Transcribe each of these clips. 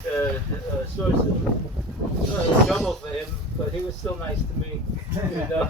source of trouble for him, but he was still nice to me, you know.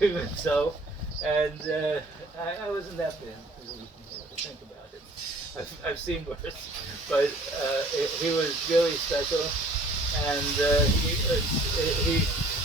Even so, and I wasn't that bad. Think about it. I've seen worse, but he was really special, and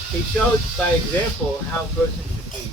he showed by example how a person should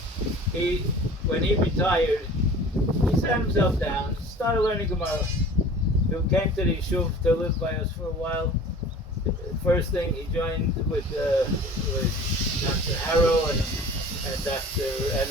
be. When he retired, he sat himself down, started learning Gemara. He came to the yeshuv to live by us for a while. First thing, he joined with Dr. Harrow and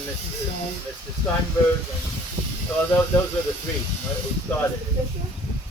Mr. Steinberg, and those were the three who started.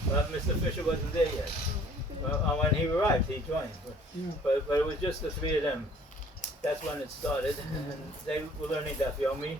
Well, Mr. Fisher wasn't there yet. When he arrived, he joined. But it was just the three of them. That's when it started, and they were learning Daf Yomi.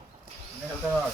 Before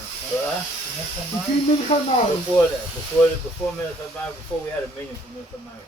that, before before we had a meeting for Mincha Marav.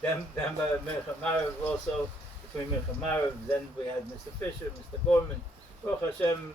Then by Mincha Marav also, between Mincha Marav, then we had Mr. Fisher, Mr. Gorman. Baruch Hashem,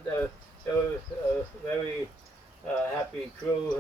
they were a very happy crew.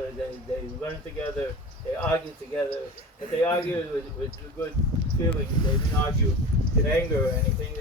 They learned together, they argued together, but they argued with good feelings. They didn't argue in anger or anything.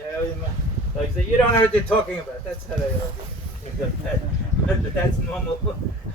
Like say, you don't know what they're talking about. That's how they argue. That's normal.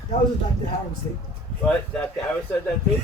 That was what Dr. Harrow said. What? Dr. Harrow said that too?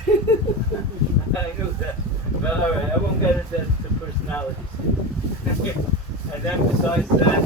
I knew that. Well, all right, I won't get into personalities. And then besides that,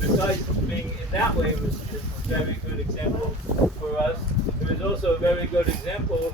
besides being in that way, it was a very good example for us. It was also a very good example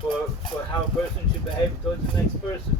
for how a person should behave towards the next person.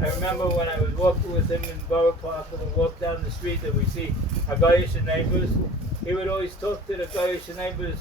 I remember when I was walking with him in Borough Park, and we walked down the street and we see our Goyish neighbors. He would always talk to the Goyish neighbors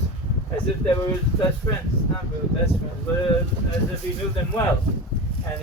as if they were his best friends. Not really best friends, but as if he knew them well. And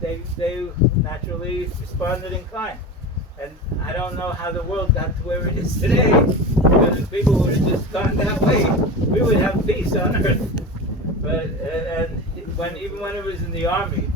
they naturally responded in kind. And I don't know how the world got to where it is today, because if people would have just gone that way, we would have peace on earth. But even when he was in the army,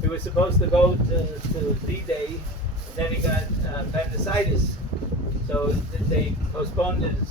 he was supposed to go to D-Day, and then he got appendicitis. So they postponed his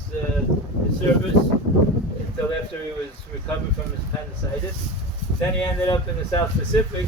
service until after he was recovered from his appendicitis. Then he ended up in the South Pacific,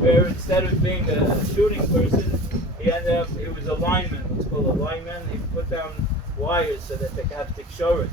where instead of being a shooting person, he was a lineman, what's called a lineman. He put down wires so that they could have tikshoret.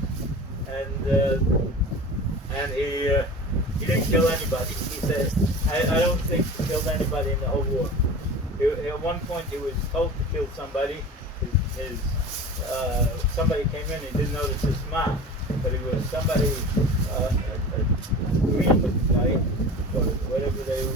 And he didn't kill anybody. He said, I don't think he killed anybody in the whole war. At one point he was told to kill somebody. Somebody came in, he didn't notice his mom, but he was somebody, a green looking guy, or whatever they were,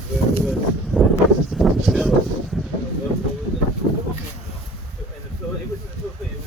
he was in the Philippines,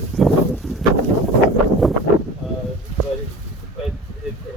but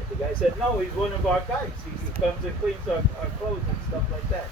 the guy said, no, he's one of our guys. He comes and cleans our clothes and stuff like that.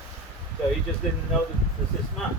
So he just didn't know that it was his mom.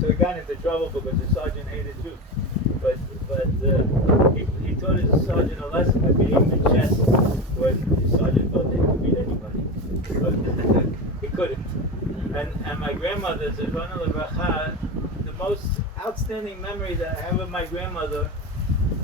So he got into trouble because the sergeant hated Jews. But he taught his sergeant a lesson by beating him in chest when the sergeant thought they could beat anybody. But he couldn't. And my grandmother, Zevana Levracha, the most outstanding memory that I have of my grandmother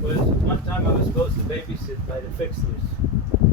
was one time I was supposed to babysit by the Fixlers.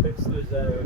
Fixlers are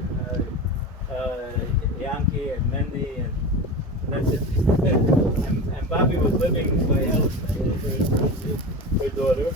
Yankee and Mendy and that's it. And Bobby was living by Ellen, her daughter,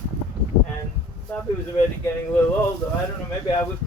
and Bobby was already getting a little older. I don't know. Maybe I was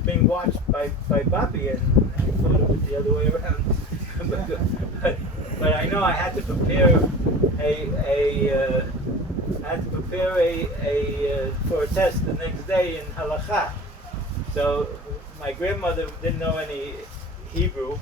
being watched by Bobby, and I thought it was the other way around. but I know I had to prepare for a test the next day in Halakha. So my grandmother didn't know any Hebrew.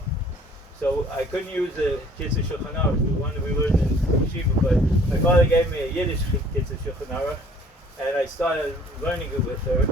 So I couldn't use a Kitzur Shulchan Aruch, the one that we learned in Yeshiva, but my father gave me a Yiddish Kitzur Shulchan Aruch, and I started learning it with her.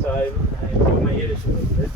So I improved my Yiddish a little bit.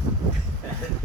And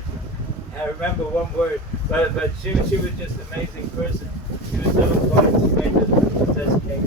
I remember one word, but she was just an amazing person. She was so important. She made the princess cakes.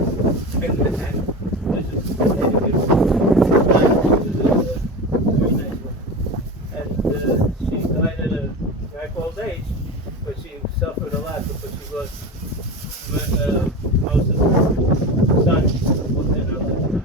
And this was a very nice one. And she died at a ripe old age. But she suffered a lot because she lost most of her sons within her lifetime.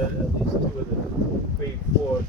At least 2 of the 3, 4.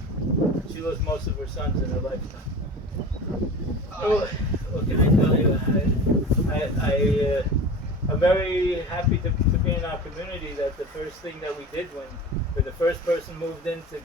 She lost most of her sons once in a lifetime. Oh, what can I tell you? I'm very happy to be in our community. That the first thing that we did when the first person moved into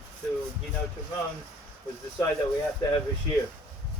Gino Tremont was decide that we have to have a shiur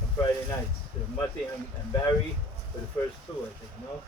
on Friday nights. So Matti and Barry were the first two, I think, no?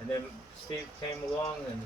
And then Steve came along, and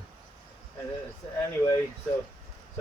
anyway, so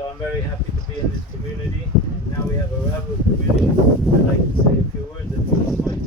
I'm very happy to be in this community. And now we have a Rabbah community. I'd like to say a few words if you don't mind.